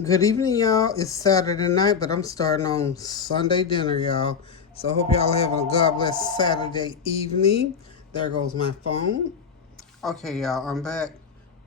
Good evening, y'all. It's Saturday night, but I'm starting on Sunday dinner, y'all. So I hope y'all are having a God bless Saturday evening. There goes my phone. Okay, y'all, I'm back.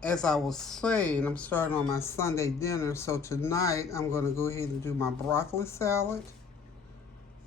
As I was saying, I'm starting on my Sunday dinner. So tonight, I'm going to go ahead and do my broccoli salad.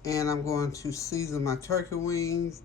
And I'm going to season my turkey wings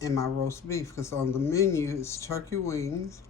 and my roast beef. Because on the menu, it's turkey wings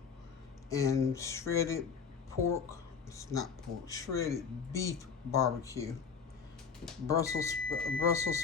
and shredded pork. It's not pork, shredded beef barbecue. Brussels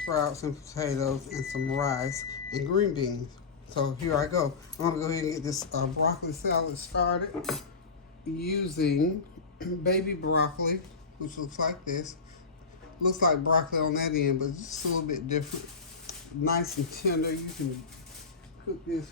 sprouts and potatoes and some rice and green beans. So here I go. I'm gonna go ahead and get this broccoli salad started using baby broccoli, which looks like this. Looks like broccoli on that end, but just a little bit different. Nice and tender. You can cook this.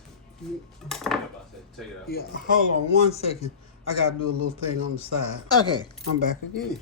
Yeah, hold on one second. I gotta do a little thing on the side. Okay, I'm back again.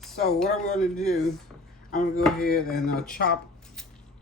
So what I'm gonna do, I'm gonna go ahead and chop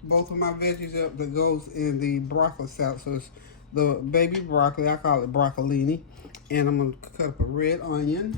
both of my veggies up that goes in the broccoli salad. So it's the baby broccoli, I call it broccolini. And I'm gonna cut up a red onion.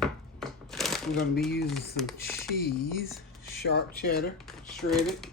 We're gonna be using some cheese, sharp cheddar, shredded,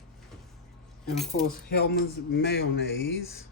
and of course Hellman's mayonnaise,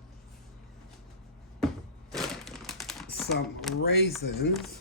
some raisins,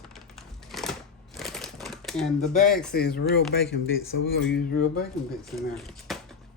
and the bag says real bacon bits, so we're gonna use real bacon bits in there.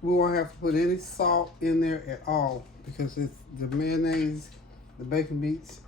We won't have to put any salt in there at all because it's the mayonnaise, the bacon bits,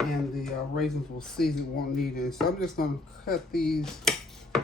and the raisins will season, won't need it. So I'm just gonna cut these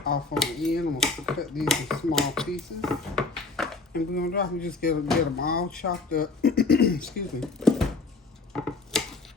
off on the end. I'm gonna cut these in small pieces, and we're gonna drop them. Just get them all chopped up. Excuse me.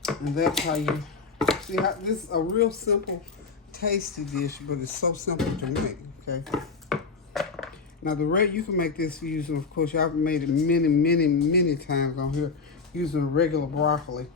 And that's how you see how this is a real simple, tasty dish, but it's so simple to make. Okay. Now the red, you can make this using, of course, I've made it many times on here using regular broccoli.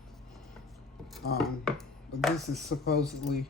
But this is supposedly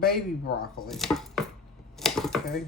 baby broccoli. Okay.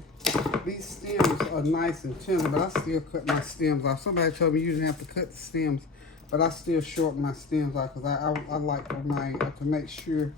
These stems are nice and tender, but I still cut my stems off. Somebody told me you didn't have to cut the stems, but I still shorten my stems off because I like for my to make sure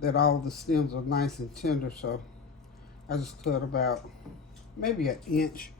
that all the stems are nice and tender. So I just cut about maybe an inch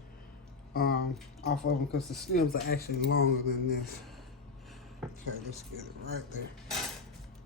off of them because the stems are actually longer than this. Okay, let's get it right there.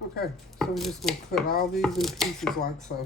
Okay, so we're just gonna cut all these in pieces like so.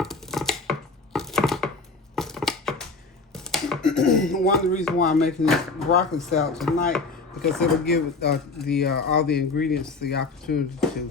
One of the reasons why I'm making this broccoli salad tonight because it'll give all the ingredients the opportunity to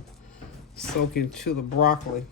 soak into the broccoli.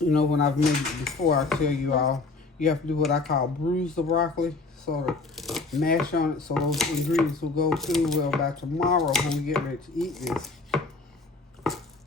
You know, when I've made it before, I tell you all, you have to do what I call bruise the broccoli, sort of mash on it so those ingredients will go through. Well, by tomorrow when we get ready to eat this,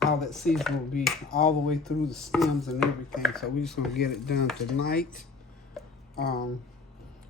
all that seasoning will be all the way through the stems and everything. So we're just gonna get it done tonight. And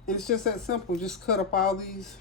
it's just that simple. Just cut up all these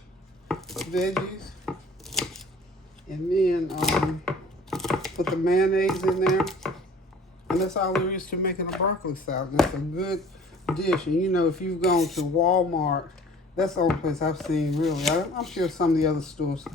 veggies, and then put the mayonnaise in there, and that's all there is to making a broccoli salad. And it's a good dish. And you know, if you've gone to Walmart, that's the only place I've seen really. I'm sure some of the other stores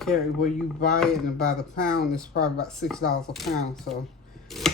carry where you buy it, and by the pound, it's probably about $6 a pound. So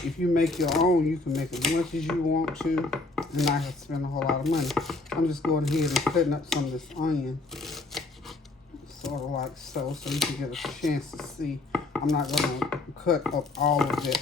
if you make your own, you can make as much as you want to and not have to spend a whole lot of money. I'm just going ahead and cutting up some of this onion, sort of like so you can get a chance to see. I'm not going to cut up all of it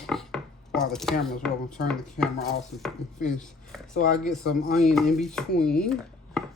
while the camera's rolling. Turn the camera off and finish. So I get some onion in between.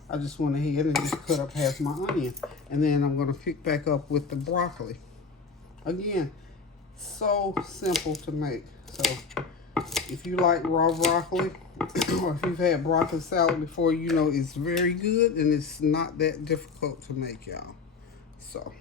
I just went ahead and just cut up half my onion. And then I'm going to pick back up with the broccoli. Again, so simple to make. So if you like raw broccoli, or if you've had broccoli salad before, you know it's very good and it's not that difficult to make, y'all. So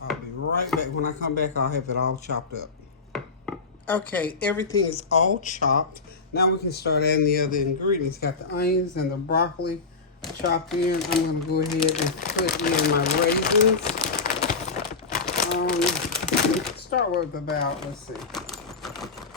I'll be right back. When I come back, I'll have it all chopped up. Okay, everything is all chopped. Now we can start adding the other ingredients. Got the onions and the broccoli chopped in. I'm going to go ahead and put in my raisins. Start with about, let's see,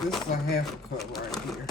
this is a half a cup right here.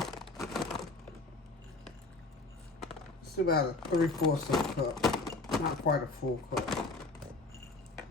It's about a 3/4 of a cup, not quite a full cup.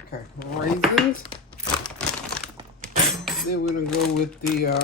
Okay, raisins. then we're gonna go with the, I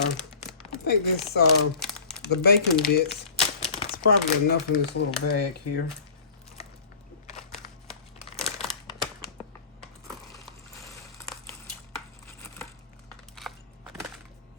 think this, the bacon bits. It's probably enough in this little bag here.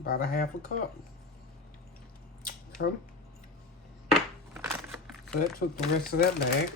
About a half a cup. Okay. So that took the rest of that bag.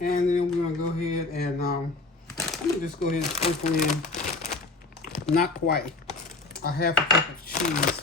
And then we're gonna go ahead and I'm gonna just go ahead and sprinkle in, not quite, a half a cup of cheese.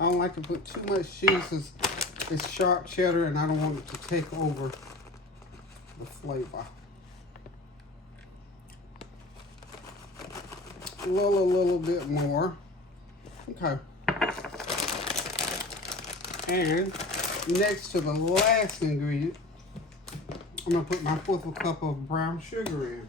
I don't like to put too much cheese. It's sharp cheddar and I don't want it to take over the flavor. A little bit more. Okay. And next to the last ingredient, I'm gonna put my 1/4 cup of brown sugar in.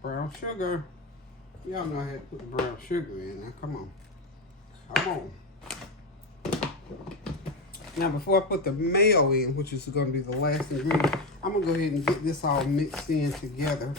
Brown sugar. Y'all know I had to put the brown sugar in now. Come on. Come on. Now before I put the mayo in, which is gonna be the last ingredient, I'm gonna go ahead and get this all mixed in together.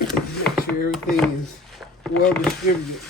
Make sure everything is well distributed.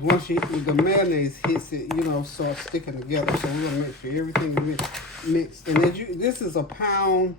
Once the mayonnaise hits it, you know, starts sticking together. So we're gonna make sure everything is mixed. And as this is a pound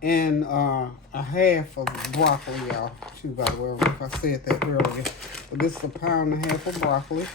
and a half of broccoli, y'all. Too, by the way, if I said that earlier. But this is a pound and a half of broccoli.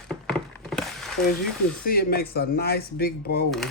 So as you can see, it makes a nice big bowl. So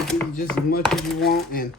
you can eat just as much as you want, and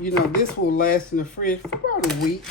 you know this will last in the fridge for about a week.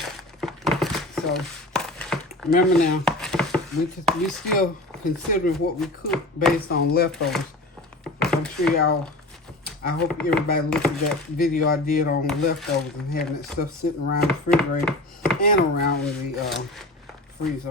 So remember now, we still considering what we cook based on leftovers. I'm sure y'all, I hope everybody looked at that video I did on leftovers and having that stuff sitting around the refrigerator and around the freezer.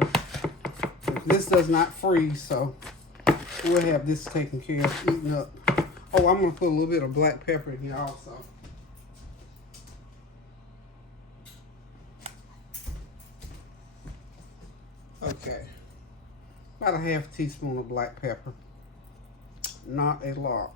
This does not freeze, so we'll have this taken care of, eaten up. Oh, I'm gonna put a little bit of black pepper in here also. Okay, about a half teaspoon of black pepper, not a lot.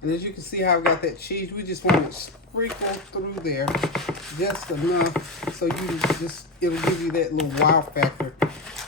And as you can see how I got that cheese, we just want to sprinkle through there just enough so you just, it'll give you that little wow factor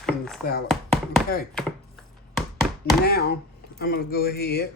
in the salad. Okay, now I'm gonna go ahead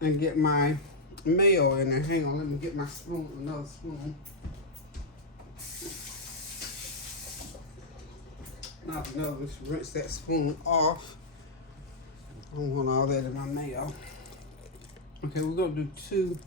and get my mayo in there. Hang on, let me get my spoon, another spoon. Not another, let's rinse that spoon off. I don't want all that in my mayo. Okay, we're gonna do 2.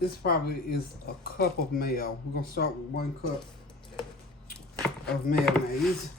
This probably is a cup of mayo. We're gonna start with 1 cup of mayonnaise.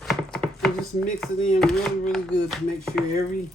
And just mix it in really good to make sure every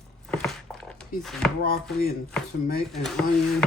piece of broccoli and tomato and onion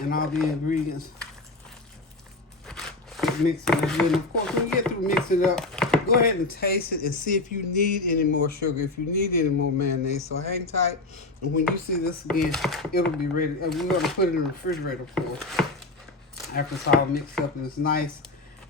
and all the ingredients mix it good. And of course, when you get through mixing it up, go ahead and taste it and see if you need any more sugar, if you need any more mayonnaise. So hang tight, and when you see this again, it'll be ready. And we're gonna put it in the refrigerator, of course. After it's all mixed up and it's nice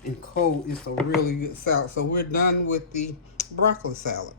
and cold, it's a really good salad. So we're done with the broccoli salad.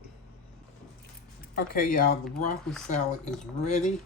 Okay, y'all, the broccoli salad is ready.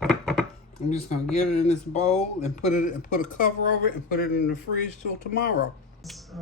I'm just gonna get it in this bowl and put a cover over it and put it in the fridge till tomorrow.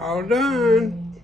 All done.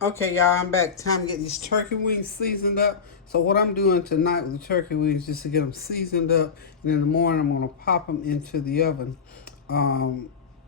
Okay, y'all, I'm back. Time to get these turkey wings seasoned up. So what I'm doing tonight with the turkey wings, just to get them seasoned up, and in the morning I'm gonna pop them into the oven.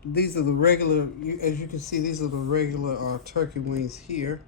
These are the regular, as you can see, these are the regular turkey wings here.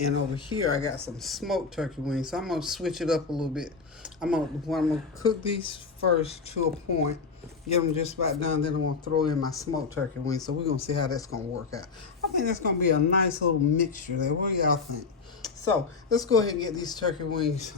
And over here I got some smoked turkey wings. So I'm gonna switch it up a little bit. I'm gonna cook these first to a point, get them just about done, then I'm gonna throw in my smoked turkey wings. So we're gonna see how that's gonna work out. I think that's gonna be a nice little mixture there. What do y'all think? So let's go ahead and get these turkey wings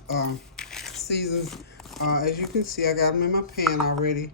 seasoned. As you can see, I got them in my pan already,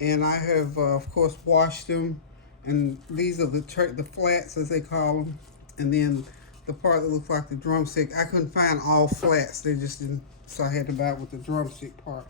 and I have of course washed them. And these are the flats, as they call them, and then the part that looks like the drumstick. I couldn't find all flats; they just didn't. So I had to buy it with the drumstick part.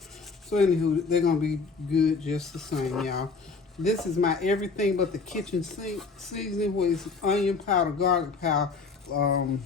So anywho, they're gonna be good just the same, y'all. This is my everything but the kitchen sink seasoning, with onion powder, garlic powder, what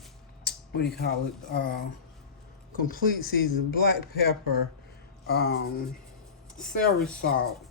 do you call it? Complete seasoning, black pepper, celery salt,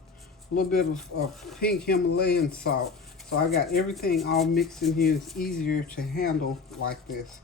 a little bit of pink Himalayan salt. So I got everything all mixed in here. It's easier to handle like this.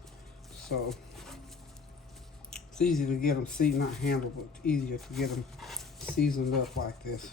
So it's easy to get them seasoned, not handled, but easier to get them seasoned up like this.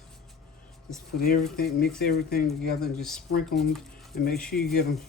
Just put everything, mix everything together and just sprinkle them and make sure you get them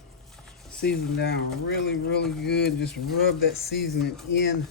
seasoned down really, really good. Just rub that seasoning in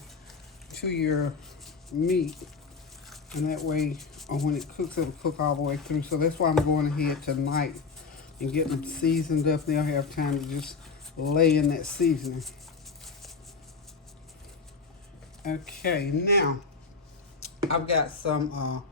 to your meat, and that way when it cooks, it'll cook all the way through. So that's why I'm going ahead tonight and getting them seasoned up. They'll have time to just lay in that seasoning. Okay, now I've got some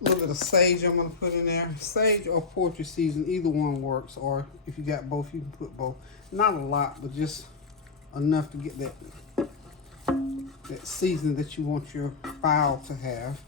little bit of sage I'm going to put in there. Sage or poultry season, either one works. Or if you got both, you can put both. Not a lot, but just enough to get that seasoning that you want your fowl to have.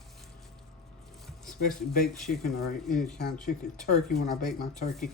Especially baked chicken or any kind of chicken. Turkey, when I bake my turkey,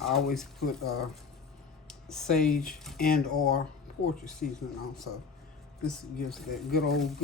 I always put sage and or poultry seasoning on. So this gives that good old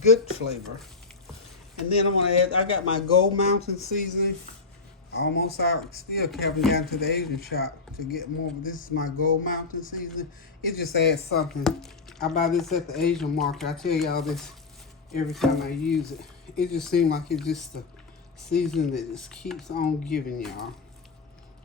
good flavor. And then I'm gonna add, I got my Gold Mountain seasoning. Almost out, still haven't gotten to the Asian shop to get more, but this is my Gold Mountain seasoning. It just adds something. I buy this at the Asian market. I tell y'all this every time I use it. It just seems like it's just a seasoning that just keeps on giving y'all.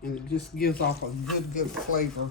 And it just gives off a good flavor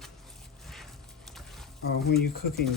when you're cooking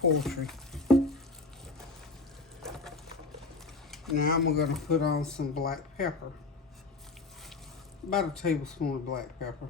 poultry. Now I'm gonna put on some black pepper. About a tablespoon of black pepper.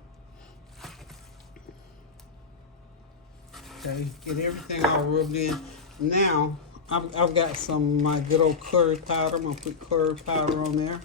Okay, get everything all rubbed in. Now, I've got some of my good old curry powder. I'm gonna put curry powder on there.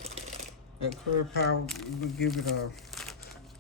That curry powder will give it a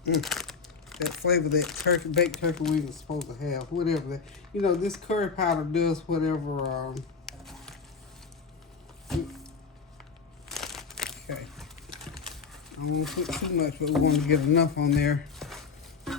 that flavor that baked turkey wing is supposed to have. Whatever that, you know, this curry powder does whatever. Okay, I don't want to put too much, but we want to get enough on there.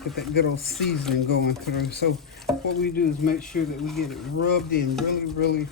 Get that good old seasoning going through. So what we do is make sure that we get it rubbed in really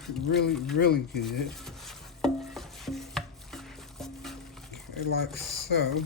good. Okay, like so.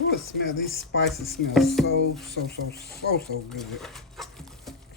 Oh, it smells, these spices smell so good.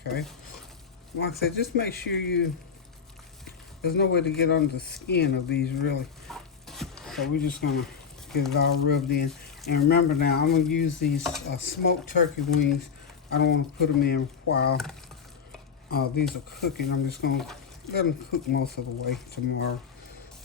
Okay. Like I said, just make sure there's no way to get under the skin of these really. So we're just gonna get it all rubbed in. And remember now, I'm gonna use these smoked turkey wings. I don't want to put them in while these are cooking. I'm just gonna let them cook most of the way tomorrow,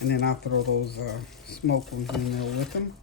and then I'll throw those smoked ones in there with them.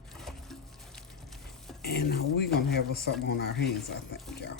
And we're gonna have something on our hands, I think, y'all.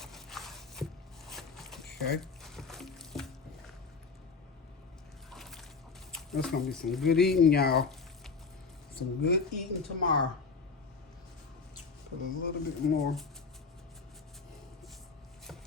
Okay. That's gonna be some good eating, y'all. Some good eating tomorrow. Put a little bit more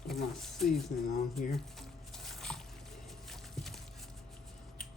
of my seasoning on here.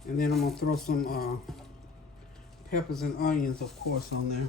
And then I'm gonna throw some peppers and onions, of course, on there.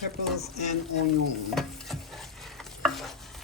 Peppers and onions.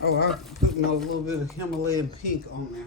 Oh, I'm putting a little bit of Himalayan pink on there.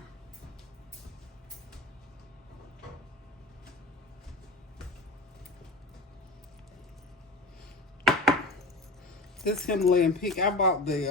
This Himalayan pink, I bought the,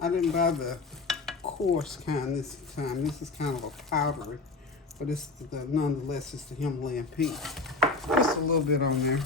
I didn't buy the coarse kind this time. This is kind of a powdery, but nonetheless, it's the Himalayan pink. Just a little bit on there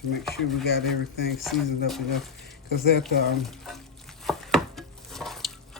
to make sure we got everything seasoned up enough, because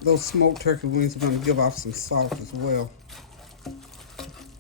those smoked turkey wings are going to give off some salt as well.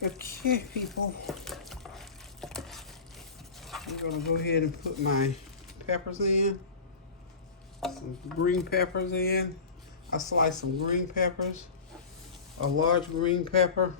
Okay, people, I'm going to go ahead and put my peppers in. Some green peppers in. I sliced some green peppers, a large green pepper.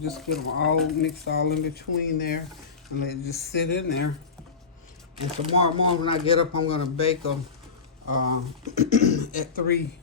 Just get them all mixed all in between there, and let it just sit in there. And tomorrow morning when I get up, I'm gonna bake them at 3.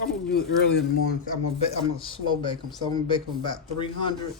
I'm gonna do it early in the morning. I'm gonna slow bake them, so I'm gonna bake them about 300,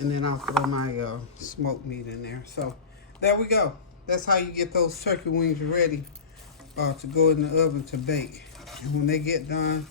and then I'll throw my smoked meat in there. So there we go. That's how you get those turkey wings ready to go in the oven to bake. And when they get done,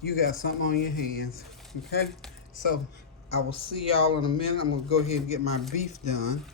you got something on your hands. Okay? So I will see y'all in a minute. I'm going to go ahead and get my beef done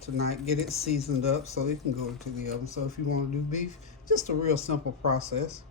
tonight. Get it seasoned up so it can go into the oven. So if you want to do beef, just a real simple process.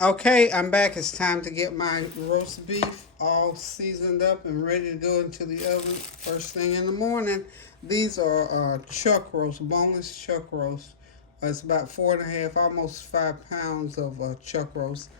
Okay, I'm back. It's time to get my roast beef all seasoned up and ready to go into the oven first thing in the morning. These are chuck roast, boneless chuck roast. It's about 4.5, almost 5 pounds of chuck roast.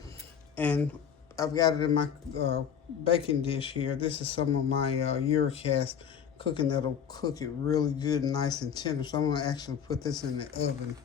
And I've got it in my baking dish here. This is some of my Eurocast cooking that'll cook it really good and nice and tender. So I'm going to actually put this in the oven,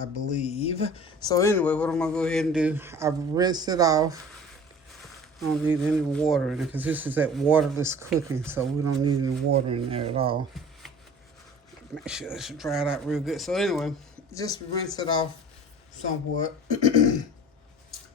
I believe. So anyway, what I'm going to go ahead and do, I've rinsed it off. I don't need any water in it because this is that waterless cooking, so we don't need any water in there at all. Make sure it's dried out real good. So anyway, just rinse it off somewhat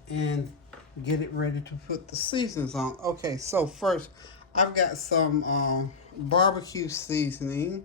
and get it ready to put the seasonings on. Okay, so first, I've got some barbecue seasoning.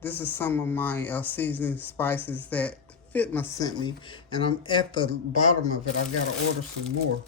This is some of my seasoning spices that Fitma sent me, and I'm at the bottom of it. I've got to order some more.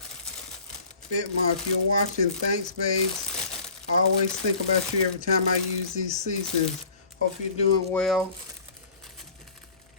Fitma, if you're watching, thanks, babes. I always think about you every time I use these seasonings. Hope you're doing well.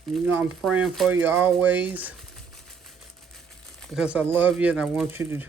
You know I'm praying for you always because I love you and I want you to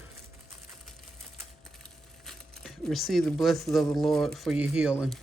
receive the blessings of the Lord for your healing.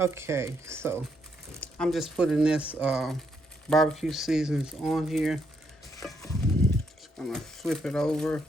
Okay, so I'm just putting this barbecue seasonings on here. Just gonna flip it over.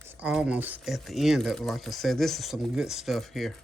It's almost at the end of it. Like I said, this is some good stuff here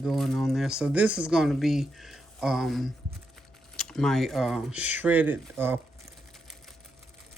going on there. So this is going to be my shredded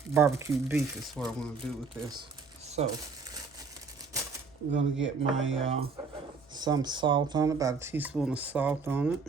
barbecue beef is what I'm going to do with this. So I'm going to get my some salt on it, about a teaspoon of salt on it.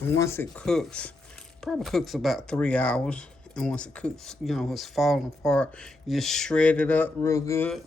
And once it cooks, probably cooks about 3 hours. And once it cooks, you know, it's falling apart, you just shred it up real good.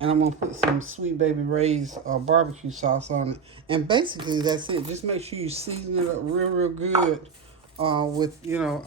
And I'm going to put some Sweet Baby Ray's barbecue sauce on it. And basically, that's it. Just make sure you season it up real good with, you know,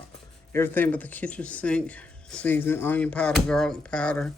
everything but the kitchen sink seasoning, onion powder, garlic powder,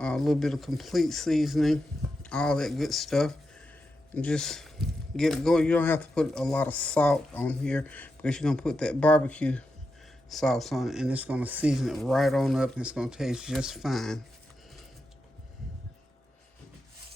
a little bit of complete seasoning, all that good stuff. And just get it going. You don't have to put a lot of salt on here because you're going to put that barbecue sauce on it. And it's going to season it right on up. And it's going to taste just fine.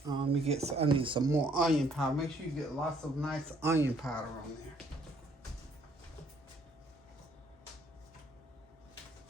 I need some more onion powder. Make sure you get lots of nice onion powder on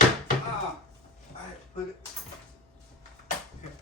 there. I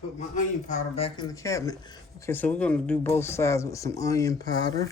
put my onion powder back in the cabinet. Okay, so we're going to do both sides with some onion powder.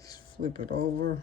Just flip it over.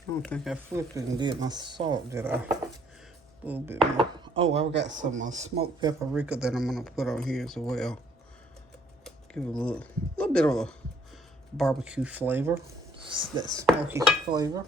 I don't think I flipped it and did my salt, did I? A little bit more. Oh, I've got some smoked paprika that I'm going to put on here as well. Give it a little bit of a barbecue flavor. That smoky flavor.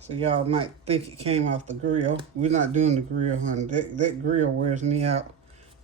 So y'all might think it came off the grill. We're not doing the grill, honey. That grill wears me out.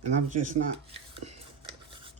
And I'm just not.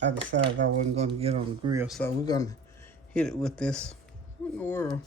I decided I wasn't going to get on the grill. So we're going to hit it with this. What in the world?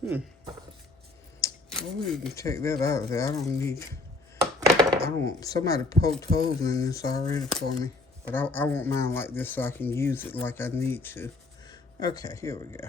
Well, we can take that out of there. I don't want somebody poked holes in this already for me. But I want mine like this so I can use it like I need to. Okay, here we go.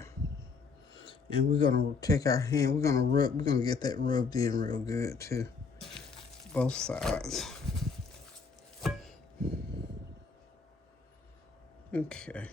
And we're gonna take our hand, we're gonna get that rubbed in real good too. Both sides. Okay.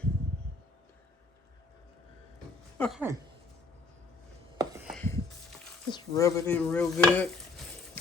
Just rub it in real good.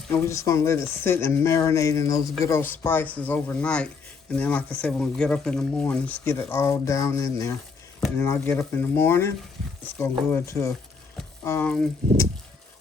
And we're just going to let it sit and marinate in those good old spices overnight. And then, like I said, when we get up in the morning, just get it all down in there. And then I'll get up in the morning. It's going to go into,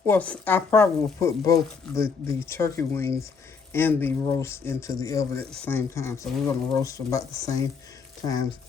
well, I probably will put both the turkey wings and the roast into the oven at the same time. So we're going to roast them about the same times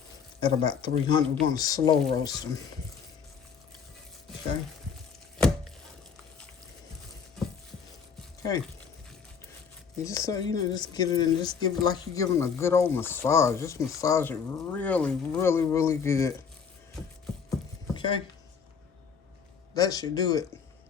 at about 300. We're going to slow roast them. Okay. Okay. And just so you know, just get it in, just give it like you're giving a good old massage. Just massage it really, really, really good. Okay. That should do it.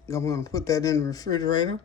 I'm going to put that in the refrigerator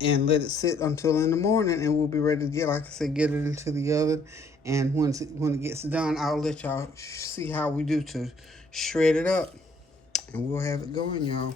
and let it sit until in the morning, and we'll be ready to get, like I said, get it into the oven. And when it gets done, I'll let y'all see how we do to shred it up, and we'll have it going, y'all.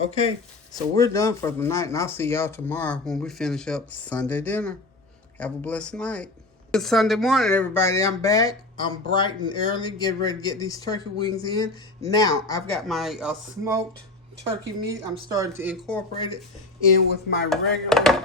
Okay, so we're done for the night, and I'll see y'all tomorrow when we finish up Sunday dinner. Have a blessed night. Good Sunday morning, everybody. I'm back. I'm bright and early, getting ready to get these turkey wings in. Now, I've got my smoked turkey meat. I'm starting to incorporate it in with my regular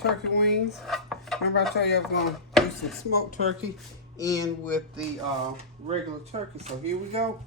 turkey wings. Remember I told you I was going to do some smoked turkey in with the regular turkey. So here we go.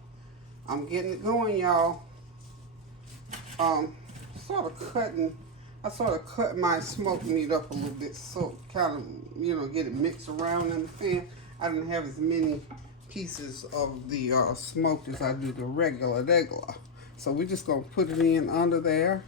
I'm getting it going, y'all. I sort of cut my smoked meat up a little bit, so kind of, you know, get it mixed around in the pan. I didn't have as many pieces of the smoked as I do the regular. So we're just gonna put it in under there,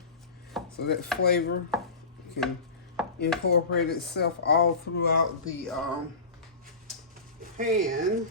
so that flavor can incorporate itself all throughout the pan.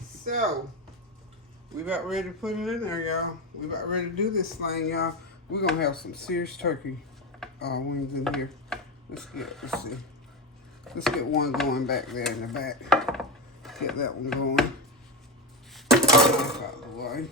So we about ready to put it in there, y'all. We about ready to do this thing, y'all. We're gonna have some serious turkey wings in here. Let's see. Let's get one going back there in the back. Get that one going. Out of the way.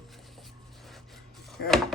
Okay.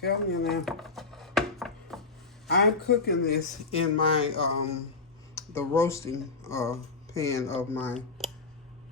Tell me now. I'm cooking this in my the roasting pan of my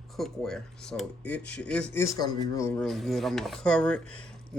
cookware, so it's gonna be really, really good. I'm gonna cover it.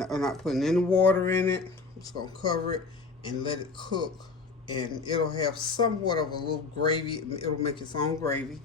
I'm not putting any water in it. I'm just gonna cover it and let it cook, and it'll have somewhat of a little gravy. It'll make its own gravy,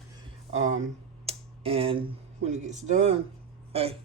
and when it gets done, hey,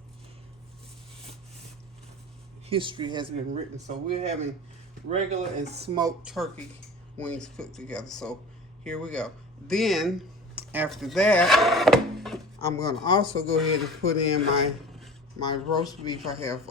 history has been written. So we're having regular and smoked turkey wings cooked together. So here we go. Then after that, I'm gonna also go ahead and put in my roast beef. I have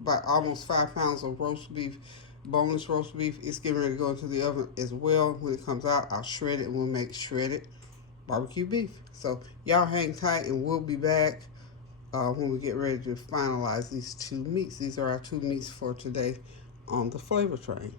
about almost 5 pounds of roast beef, boneless roast beef. It's getting ready to go into the oven as well. When it comes out, I'll shred it and we'll make shredded barbecue beef. So y'all hang tight, and we'll be back when we get ready to finalize these 2 meats. These are our 2 meats for today on the flavor train.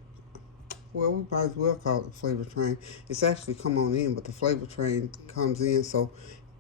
Well, we might as well call it the flavor train. It's actually come on in, but the flavor train comes in, so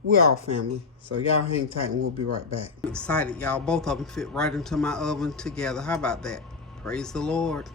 we're all family. So y'all hang tight, and we'll be right back. I'm excited, y'all. Both of them fit right into my oven together. How about that? Praise the Lord.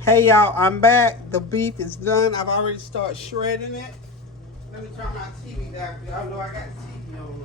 Hey, y'all, I'm back. The beef is done. I've already started shredding it. Let me turn my TV down. Y'all know I got the TV on over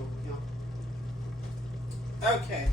here. Okay.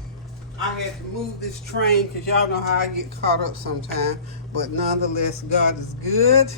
I had to move this train because y'all know how I get caught up sometimes. But nonetheless, God is good.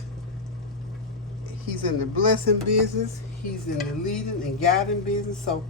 He's in the blessing business. He's in the leading and guiding business. So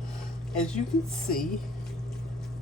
as you can see,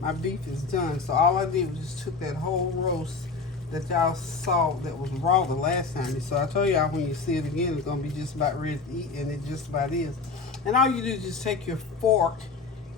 my beef is done. So all I did was just took that whole roast that y'all saw that was raw the last time. So I told y'all when you see it again, it's going to be just about ready to eat, and it just about is. And all you do is just take your fork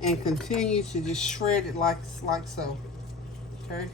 and continue to just shred it like so. Okay?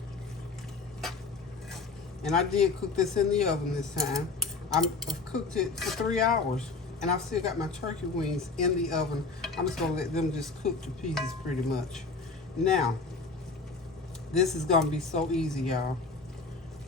And I did cook this in the oven this time. I've cooked it for 3 hours, and I've still got my turkey wings in the oven. I'm just going to let them just cook to pieces pretty much. Now, this is going to be so easy, y'all.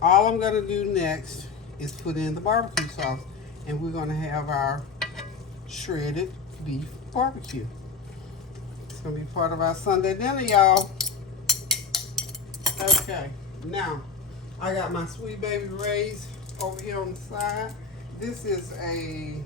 All I'm going to do next is put in the barbecue sauce, and we're going to have our shredded beef barbecue. It's going to be part of our Sunday dinner, y'all. Okay, now I got my Sweet Baby Ray's over here on the side. This is a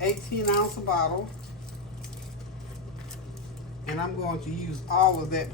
18-ounce bottle, and I'm going to use all of that.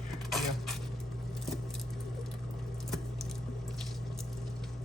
Yeah.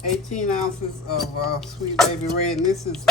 18 ounces of Sweet Baby Ray, and this is,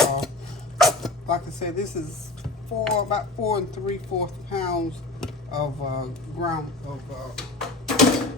like I said, this is about 4 3/4 pounds of ground of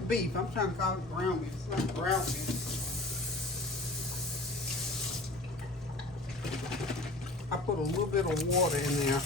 beef. I'm trying to call it ground beef. It's not ground beef. I put a little bit of water in there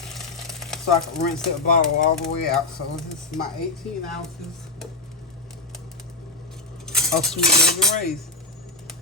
so I can rinse that bottle all the way out. So this is my 18 ounces of sweet baby rays.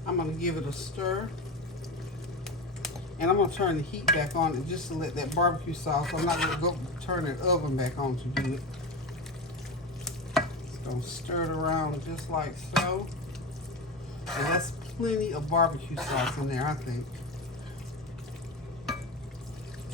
I'm going to give it a stir. And I'm going to turn the heat back on it just to let that barbecue sauce. I'm not going to go turn that oven back on to do it. Just going to stir it around just like so. And that's plenty of barbecue sauce in there, I think.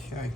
Okay.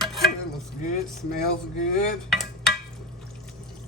That looks good. Smells good.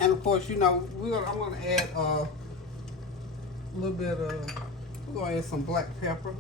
And of course, you know, I'm going to add a little bit of, we're going to add some black pepper.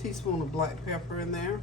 Teaspoon of black pepper in there.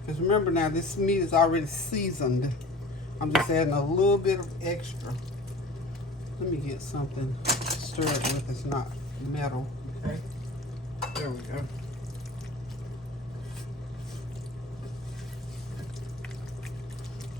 Because remember now, this meat is already seasoned. I'm just adding a little bit of extra. Let me get something stirred with. It's not metal. Okay. There we go.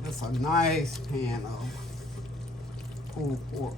That's a nice pan of pulled pork.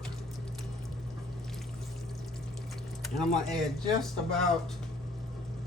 And I'm going to add just about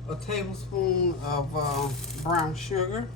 a tablespoon of brown sugar.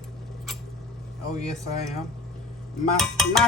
Oh yes, I am. My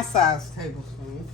size tablespoon.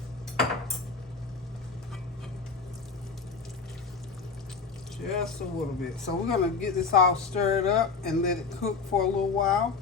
Just a little bit. So we're gonna get this all stirred up and let it cook for a little while.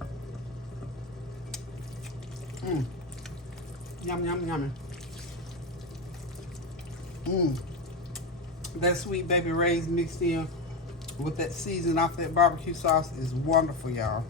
Yum, yum, yummy. That sweet baby rays mixed in with that seasoning off that barbecue sauce is wonderful, y'all.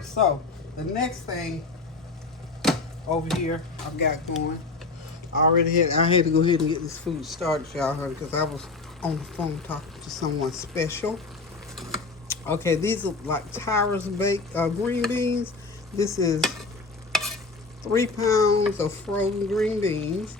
So the next thing over here I've got going, I had to go ahead and get this food started, y'all, because I was on the phone talking to someone special. Okay, these are like Tyra's baked green beans. This is 3 pounds of frozen green beans,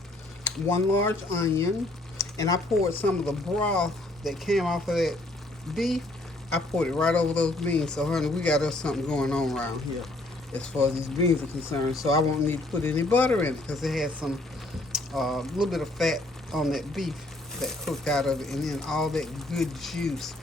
1 large onion, and I poured some of the broth that came off of that beef. I poured it right over those beans. So honey, we got us something going on around here as far as these beans are concerned. So I won't need to put any butter in it because it had some little bit of fat on that beef that cooked out of it, and then all that good juice.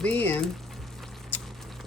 Then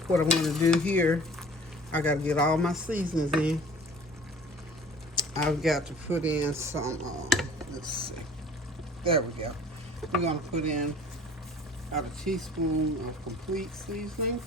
what I'm going to do here, I got to get all my seasonings in. I've got to put in some let's see, there we go. We're going to put in about a teaspoon of complete seasoning.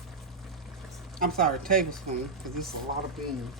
I'm sorry, tablespoon, because this is a lot of beans.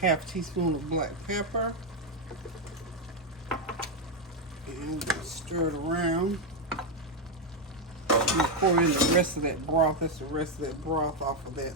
Half teaspoon of black pepper. And we're going to stir it around. And pour in the rest of that broth. That's the rest of that broth off of that.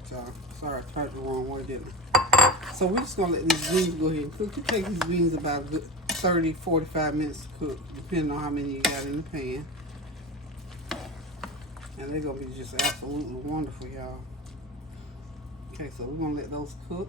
Sorry, I typed the wrong way, didn't I? So we're just going to let these beans go ahead and cook. It takes these beans about a good 30, 45 minutes to cook, depending on how many you got in the pan. And they're going to be just absolutely wonderful, y'all. Okay, so we're going to let those cook.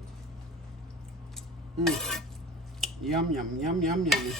Yum, yum, yum, yum, yummy.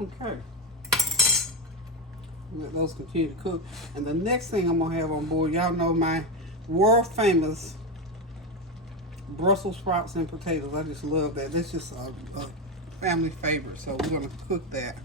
Okay. Let those continue to cook. And the next thing I'm going to have on board, y'all know my world famous Brussels sprouts and potatoes. I just love that. That's just a family favorite. So we're going to cook that.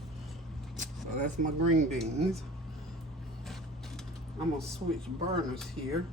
So that's my green beans. I'm going to switch burners here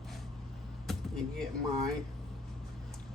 and get my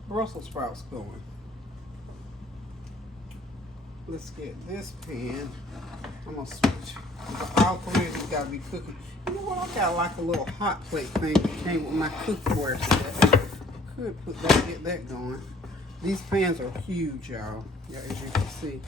Brussels sprouts going. Let's get this pan. I'm going to switch. All three of these got to be cooking. You know what? I got like a little hot plate thing that came with my cookware set. Could put that, get that going. These pans are huge, y'all. Yeah, as you can see.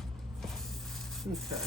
Okay.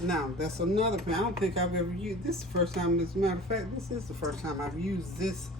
Now, that's another pan. I don't think I've ever used this. Is the first time, as a matter of fact, this is the first time I've used this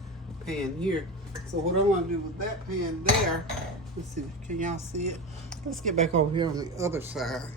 pan here. So what I want to do with that pan there, let's see, can y'all see it? Let's get back over here on the other side.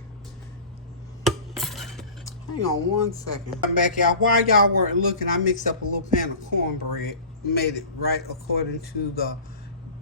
Hang on one second. I'm back, y'all. While y'all weren't looking, I mixed up a little pan of cornbread. Made it right according to the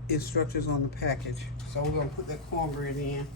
instructions on the package. So we're going to put that cornbread in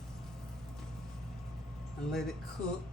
and let it cook.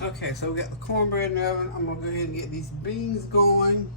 Okay, so we got the cornbread in the oven. I'm going to go ahead and get these beans going.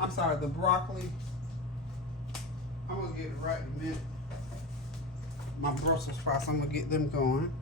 I'm sorry, the broccoli. I'm going to get it right in a minute. My Brussels sprouts, I'm going to get them going.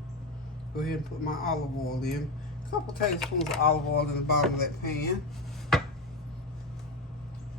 Go ahead and put my olive oil in. A couple tablespoons of olive oil in the bottom of that pan.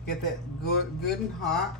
Get that good and hot.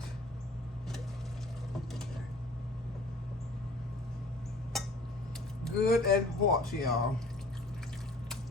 Good and hot, y'all.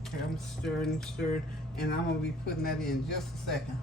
Okay, I'm stirring, and I'm gonna be putting that in just a second.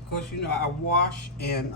Of course, you know I wash and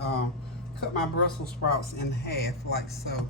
cut my Brussels sprouts in half, like so.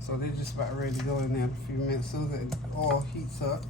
So they're just about ready to go in there in a few minutes, so that the oil heats up.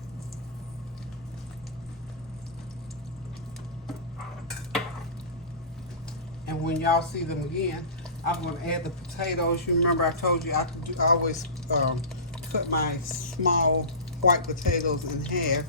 And when y'all see them again, I'm going to add the potatoes. You remember I told you I always cut my small white potatoes in half,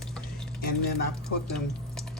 and then I put them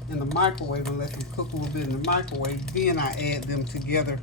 in the microwave and let them cook a little bit in the microwave. Then I add them together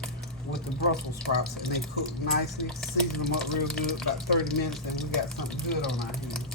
with the Brussels sprouts, and they cook nicely. Season them up real good, about 30 minutes, and we got something good on our hands.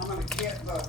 I'm going to get the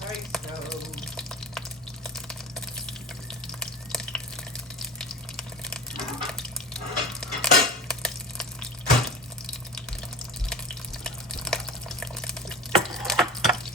potatoes.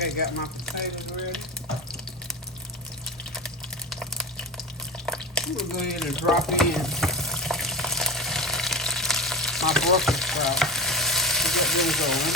Okay, got my potatoes ready. I'm gonna go ahead and drop in my Brussels sprouts to get them going.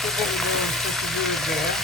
Put them in just a little there.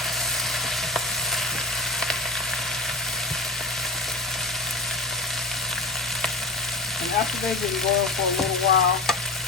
And after they've been boiled for a little while,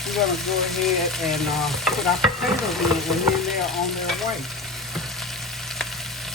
we're going to go ahead and put our potatoes in, and then they're on their way.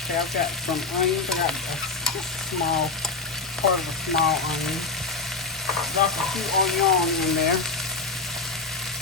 Okay, I've got some onions. I got just a small, part of a small onion. Drop a few onion in there.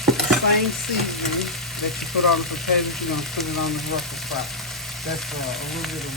The same seasoning that you put on the potatoes, you're going to put it on the Brussels sprouts. That's a little bit of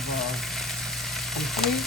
complete.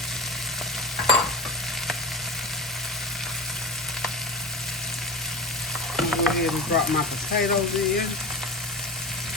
I'm going to go ahead and drop my potatoes in.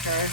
Okay.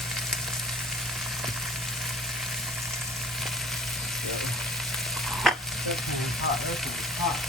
That pan's hot. That pan's hot.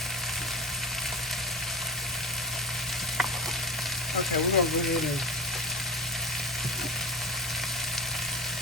Okay, we're going to go ahead and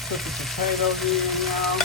put the potatoes in, y'all.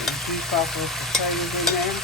And juice off those potatoes in there.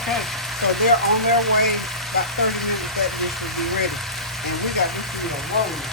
Okay, so they're on their way. About 30 minutes that this will be ready. And we got this meal rolling.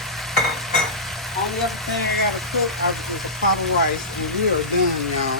Only other thing I gotta cook is a pot of rice, and we are done, y'all.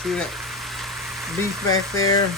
See that beef back there?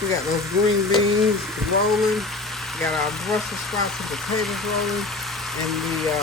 We got those green beans rolling. We got our Brussels sprouts and potatoes rolling. And the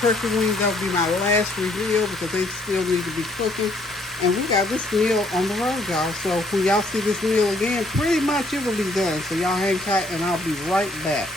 turkey wings, that'll be my last reveal because they still need to be cooking. And we got this meal on the road, y'all. So when y'all see this meal again, pretty much it will be done. So y'all hang tight and I'll be right back.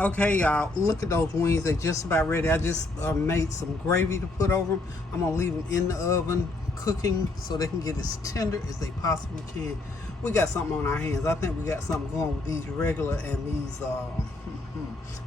Okay, y'all, look at those wings. They're just about ready. I just made some gravy to put over them. I'm going to leave them in the oven cooking so they can get as tender as they possibly can. We got something on our hands. I think we got something going with these regular and these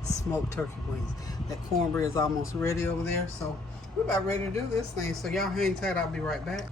smoked turkey wings. That cornbread is almost ready over there. So we're about ready to do this thing. So y'all hang tight. I'll be right back.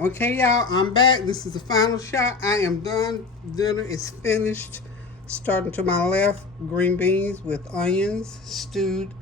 Okay, y'all, I'm back. This is the final shot. I am done. Dinner is finished. Starting to my left, green beans with onions, stewed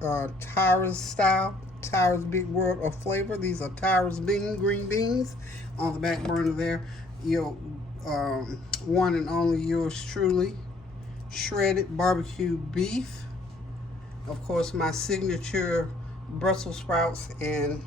Tyra's style, Tyra's Big World of Flavor. These are Tyra's green beans. On the back burner there, your one and only yours truly, shredded barbecue beef. Of course, my signature Brussels sprouts and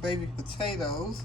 baby potatoes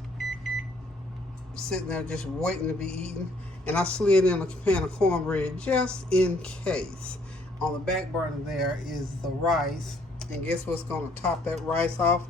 sitting there just waiting to be eaten. And I slid in a pan of cornbread just in case. On the back burner there is the rice. And guess what's going to top that rice off?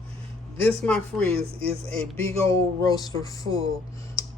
This, my friends, is a big old roaster full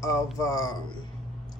of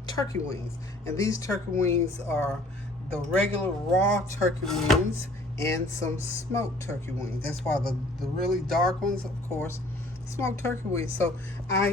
turkey wings. And these turkey wings are the regular raw turkey wings and some smoked turkey wings. That's why the really dark ones, of course, smoked turkey wings. So I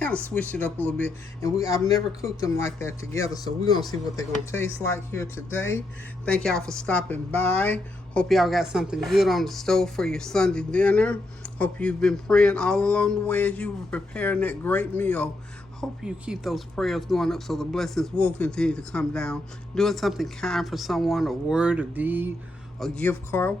kind of switched it up a little bit. And I've never cooked them like that together, so we're going to see what they're going to taste like here today. Thank y'all for stopping by. Hope y'all got something good on the stove for your Sunday dinner. Hope you've been praying all along the way as you were preparing that great meal. Hope you keep those prayers going up so the blessings will continue to come down. Doing something kind for someone, a word, a deed, a gift card,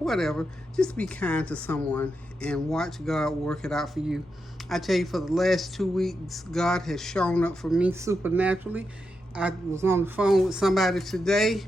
whatever. Just be kind to someone and watch God work it out for you. I tell you, for the last 2 weeks, God has shown up for me supernaturally. I was on the phone with somebody today,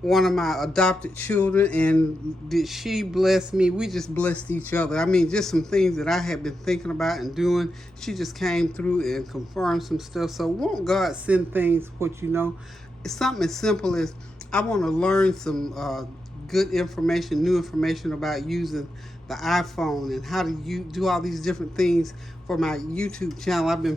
one of my adopted children, and did she bless me? We just blessed each other. I mean, just some things that I had been thinking about and doing. She just came through and confirmed some stuff. So won't God send things, what you know? It's something as simple as I want to learn some good information, new information about using the iPhone and how to do all these different things for my YouTube channel. I've been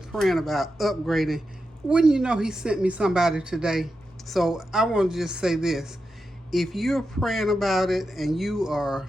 praying about upgrading. Wouldn't you know, he sent me somebody today. So I want to just say this. If you're praying about it and you are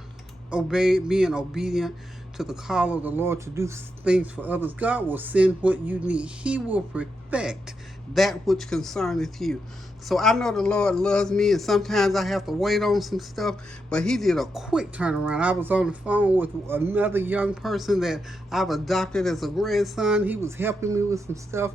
being obedient to the call of the Lord to do things for others, God will send what you need. He will perfect that which concerneth you. So I know the Lord loves me, and sometimes I have to wait on some stuff, but he did a quick turnaround. I was on the phone with another young person that I've adopted as a grandson. He was helping me with some stuff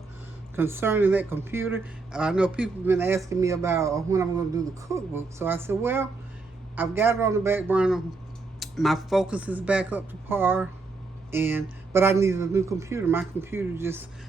concerning that computer. I know people have been asking me about when I'm going to do the cookbook. So I said, well, I've got it on the back burner. My focus is back up to par, but I needed a new computer. My computer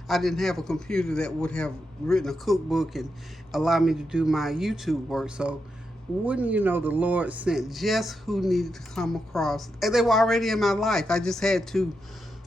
I didn't have a computer that would have written a cookbook and allow me to do my YouTube work. So wouldn't you know, the Lord sent just who needed to come across. And they were already in my life. I just had to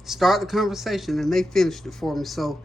start the conversation and they finished it for me. So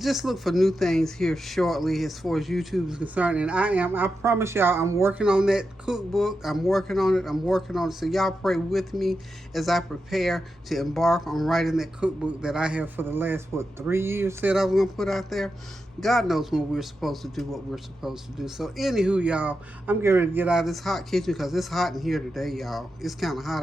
just look for new things here shortly as far as YouTube is concerned. And I promise y'all, I'm working on that cookbook. I'm working on it. So y'all pray with me as I prepare to embark on writing that cookbook that I have for the last, 3 years said I was going to put out there. God knows when we're supposed to do what we're supposed to do. So anywho, y'all, I'm getting ready to get out of this hot kitchen because it's hot in here today, y'all. It's kind of hot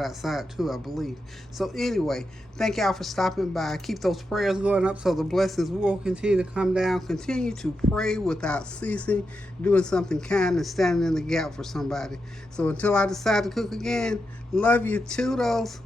outside too, I believe. So anyway, thank y'all for stopping by. Keep those prayers going up so the blessings will continue to come down. Continue to pray without ceasing, doing something kind and standing in the gap for somebody. So until I decide to cook again, love you, toodles.